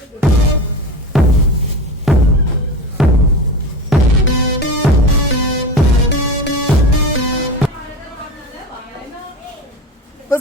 ပတ်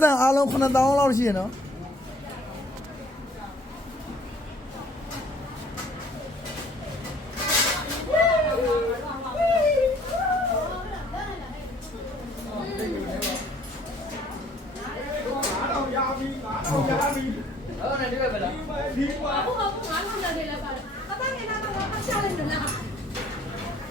စံအားလုံး9000လောက်ရှိရနော်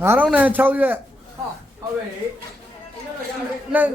9000နဲ့6ရွက်ဟုတ်ပြီနဲ့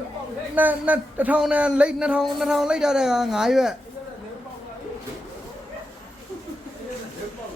1000နဲ့လိတ်2000လိတ်ထားတဲ့က9ရွက်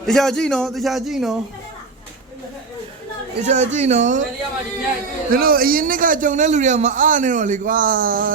တခြားကြည့်နော်ဒီလိုအရင်နှစ်ကကြုံတဲ့လူတွေကမအားနေတော့လေကွာ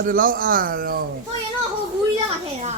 ဒီလောက်အားတော့ဆိုရင်တော့ဟိုဘူးကြီးကထည့်တာ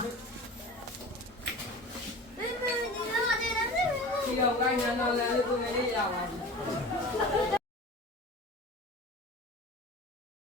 ဒီတော့ကိုင်းနန်းတော်လည်းကိုယ်လေးရပါဘူး